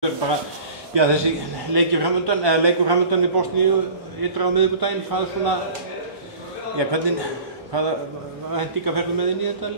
Bara, já, þessi leikur framöndan í Bosníu ytra á miðvikudaginn, hvað svona, já, hvaða hendingar ferðu með inn í þetta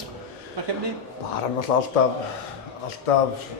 verkefni? Bara náttúrulega alltaf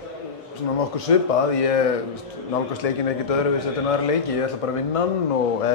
svona nokkuð svipað. Ég nálgast leikinn ekkert öðruvísi en aðra leiki. Ég ætla bara að vinna hann og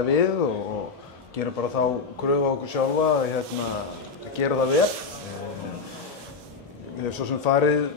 gera bara þá kröfu á okkur sjálfa að gera það vel. Ég hef svo sem farið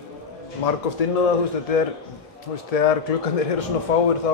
margoft inn á það, þetta er þegar gluggarnir eru svona fáir þá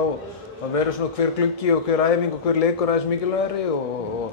verður svona hver gluggi og hver æfing og hver leikur aðeins mikilvægari og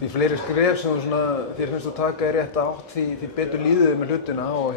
því fleiri skref sem þér finnst þú taka í rétta átt því betur líður þið með hlutina og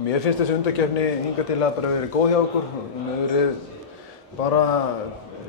mér finnst þessi undankeppni hingað til að bara verið góð hjá okkur.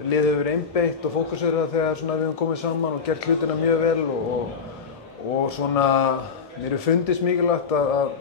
Liðið hefur verið einbeitt og fókuserað þegar við höfum komið saman og gert hlutina mjög vel og svona mér hefur fundist mikilvægt að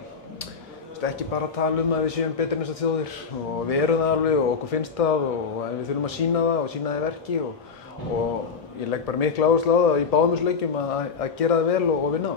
ekki bara tala að við séum betri en þessar þjóðir og við erum það alveg og okkur finnst það en við þurfum að sýna það og sýna það í verki og ég legg bara mikla áherslu á það í báðum þessum leikjum að gera það vel og vinna á.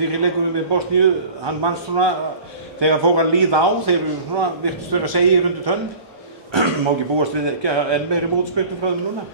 Fyrir leikurinn við Bosníu, hann manst svona þegar fór að líða á, þeir svona virtust vera að segja undir tönn, má ekki búast við enn meiri mótspyrnum frá þeim núna?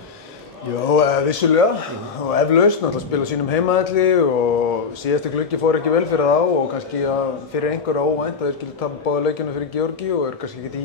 Jó, vissulega og eflaust náttúrulega spila sínum heimavelli og síðasti gluggi fór ekki vel fyrir þá og kannski fyrir einhverja óvænt að þeir skildu tapa báða leikjunum fyrir Georgíu og kannski ekkert í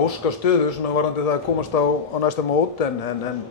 óskastöðu svona varðandi það að komast á næsta mót en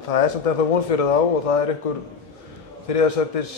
það samt ennþá von fyrir þá og það einhver þriðasætis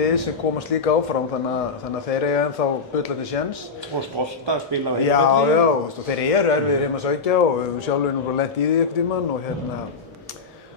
lið sem komast líka áfram þannig að þeir eiga ennþá bullandi séns. Og stolt að spila á heimavelli. Já, þeir eru erfiðir heima að sækja og við höfum sjálfur bara lent í því einhvern tímann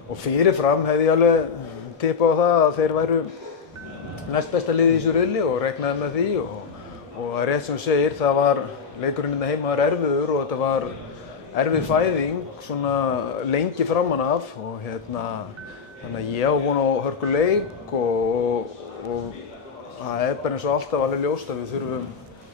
og fyrirfram hefði ég alveg tippað á það að þeir væru næst besta liðið í þessu riðli og reiknaði með því og rétt sem þú segir, það var leikurinn hérna heima var erfiður og þetta var erfið fæðing svona lengi framan af og þannig að ég á von á hörkuleik og það er bara eins og alltaf alveg ljóst að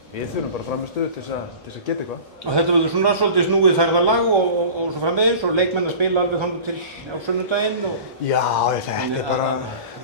við þurfum bara fram með stöðu til þess að geta eitthvað. Og þetta verður svona svolítið snúið ferðalag og svo framvegis og leikmenn að spila alveg þangað til á sunnudaginn og... Já, þetta er bara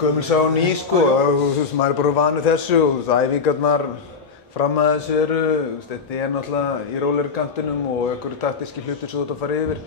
gömul saga og ný maður er bara vanur þessu og æfingarnar fram að þessu þetta er náttúrulega í rólegri kantinum og einhverju taktíski hlutir sem þú ert að fara yfir.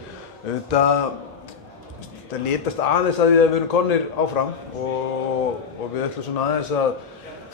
Þetta litast aðeins að því að við erum komnir áfram og við ætlum svona aðeins að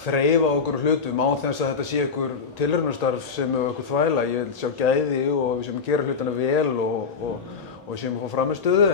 þreifa okkur hlutum á þess að þetta sé einhver tilraunastarf sem er einhver þvæla. Ég vil sjá gæði og við séum að gera hlutina vel og séum að fá frammistöðu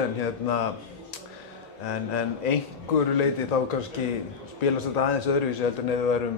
en einhverju leyti þá kannski spilast þetta aðeins öðruvísi heldur en ef við værum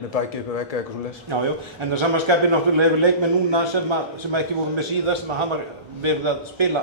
með bakið upp að vegga eitthvað svoleiðis. Já, en það samanskapið náttúrulega hefur leikmenn núna sem ekki voru með síðast sem hafa verið að spila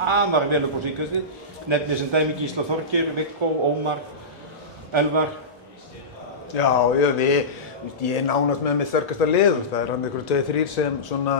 afar vel upp á síðkastið. Nefnir sem dæmi Gísla Þorgeir, Viggo, Ómar, Elvar. Já, ég er nánast með mitt sterkasta lið. Það er hann einhverju 2-3 sem svona,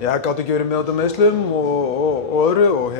gátu ekki verið með á þetta meiðslum og öðru og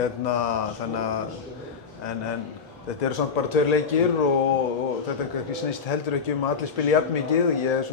en þetta eru samt bara 2 leikir og þetta snýst heldur ekki að allir spila jafn mikið. Ég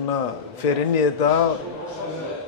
fer inn í þetta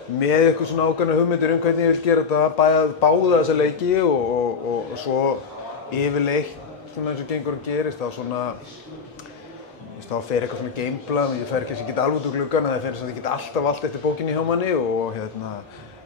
með eitthvað svona ákveðnar hugmyndir hvernig ég vil gera þetta, báða þessa leiki og svo yfirleitt svona eins og gengur og gerist þá fer eitthvað svona gameplan og ég fer kannski ekki alveg út úr gluggan það fer ekki alltaf allt eftir bókinni hjá manni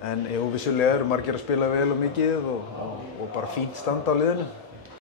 en vissulega eru margir að spila vel og mikið og bara fínt standa á liðinu.